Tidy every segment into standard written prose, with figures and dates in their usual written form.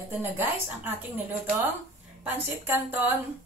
Ito na guys, ang aking nilutong pansit canton,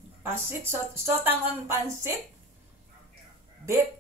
sotangon pansit, beef,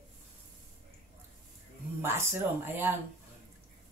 mushroom. Ayan.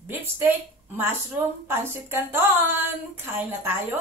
Beef steak, mushroom, pansit canton. Kain na tayo.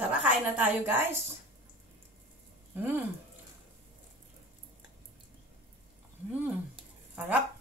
Tara, kain na tayo guys. Harap.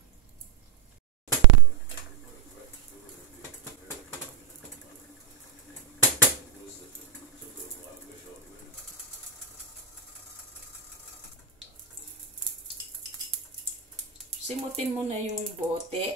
Simutin mo na yung bote.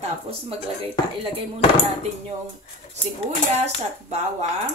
Tapos ilagay muna natin yung sibuyas at bawang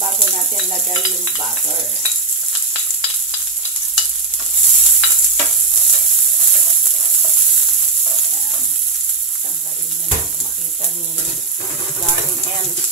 bago natin lagay yung butter. Ayan. Tanggalin nyo na makita yung garlic ends.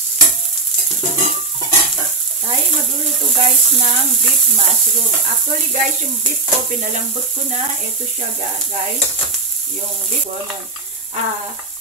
Tayo magluluto guys ng beef mushroom. Actually guys, yung beef ko pinalambot ko na. Ito siya guys. Yung beef ko.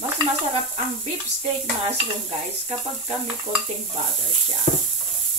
Mas masarap ang beef steak mushroom guys kapag kami konting butter siya.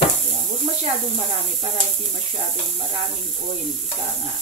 Ayan. Huwag masyadong marami para hindi masyadong maraming oil. Ika nga.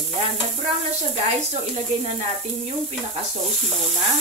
Ayan. Nag-brown na siya guys. So ilagay na natin yung pinaka-sauce muna.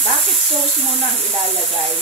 Bakit sauce muna ang ilalagay?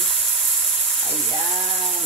Ayan.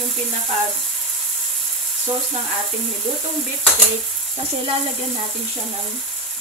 Yung pinaka-sauce ng ating nilutong beef steak. Kasi lalagyan natin siya ng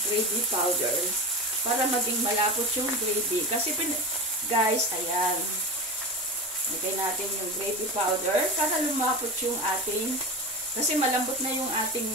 gravy powder. Para maging malapot yung gravy. Kasi guys, ayan. Lagay natin yung gravy powder. Para lumapot yung ating. Kasi malambot na yung ating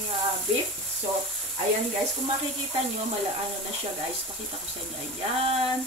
beef. So, ayan guys. Kung makikita nyo, ano na siya guys. Pakita ko sa inyo. Ayan.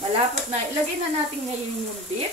Malapot na. Ilagay na natin ngayon yung beef.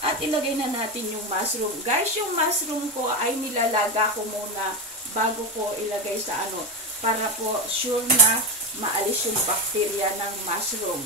At ilagay na natin yung mushroom. Guys, yung mushroom ko ay nilalaga ko muna bago ko ilagay sa ano. Para po sure na maalis yung bacteria ng mushroom.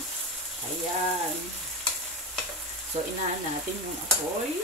Ayan. So, inahan natin yung apoy.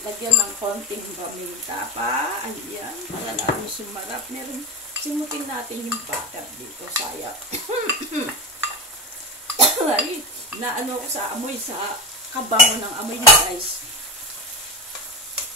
Lagyan ng konting paminta pa. Ayan. Para lalo sumarap. Simutin natin yung butter dito. Sayang. Ay, naano ko sa amoy, sa kabango ng amoy niya guys.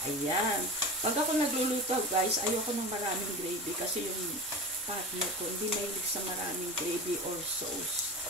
Ayan. Pag ako nagluluto guys, ayoko ng maraming gravy kasi yung partner ko hindi mahilig sa maraming gravy or sauce.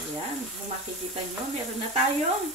Ayan. Kung makikita nyo, meron na tayong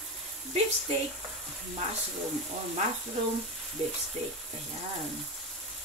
beef steak mushroom or mushroom beef steak. Ayan.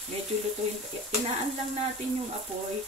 Medyo lutuin. Inaan lang natin yung apoy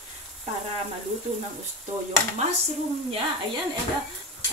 para maluto ng gusto yung mushroom niya. Ayan,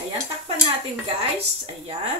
ayan, takpan natin guys. Ayan.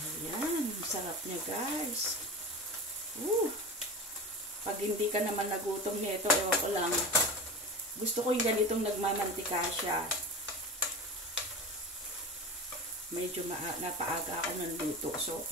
Ayan, sarap niya guys. Pag hindi ka naman nagutom nito, ewan ko lang. Gusto ko yung ganitong nagmamantika siya. Medyo napaaga ako ng luto. So,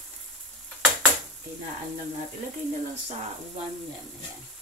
inaan lang natin. Ilagay na lang sa uwan yan. Ayan.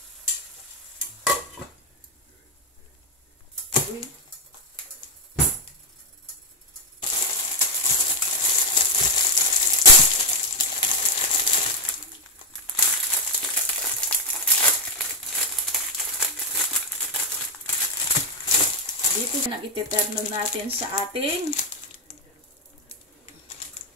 Dito na ititerno natin sa ating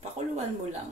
pakuluan mo lang.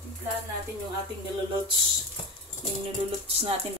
Timplahan natin yung ating niluluts. Yung niluluts natin.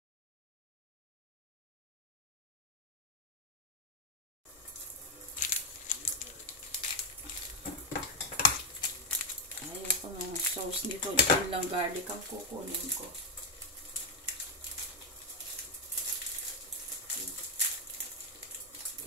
Ayoko ng sauce nito. Ito lang garlic ang kukunin ko.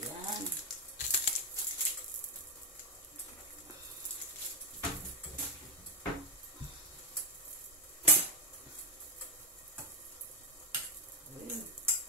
Ayan.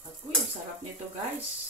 Ang sarap nito guys.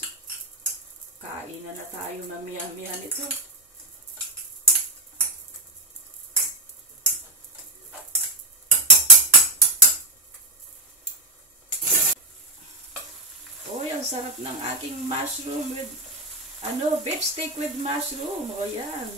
Kain na tayo mamaya-maya nito. Ang sarap ng aking mushroom with, beef steak with mushroom. O yan.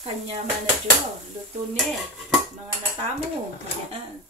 Kanya man na jo. Luto ni. mga natamo. Ayan.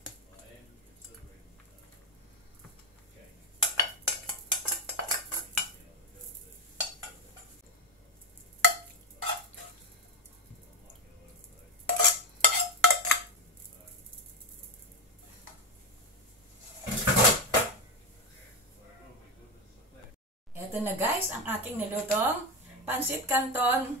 Ito na guys, ang aking nilutong pansit canton,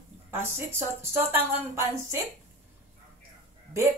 sotangon pansit, beef,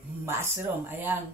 mushroom. Ayan.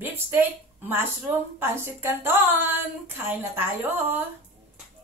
Beef steak, mushroom, pansit canton. Kain na tayo.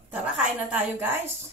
Tara, kain na tayo guys.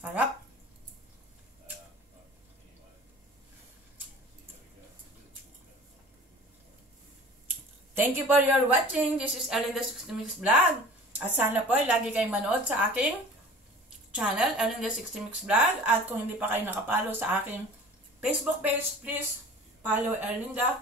Sarap. Thank you for your watching. This is Erlinda 60 Mix Vlog. At sana po lagi kayong manood sa aking channel, Erlinda 60 Mix Vlog. At kung hindi pa kayo nakapollow sa aking Facebook page, please follow Erlinda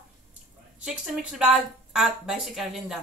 60 Mix Vlog at Basic Erlinda.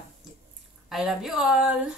I love you all.